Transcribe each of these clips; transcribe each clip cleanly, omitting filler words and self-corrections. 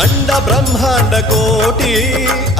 అండ బ్రహ్మాండ కోటి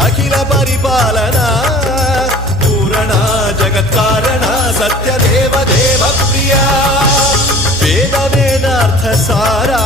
అఖిల పరిపాలన పూరణ జగత్కారణ సత్యదేవ దేవ ప్రియ వేద వేదార్థ సారా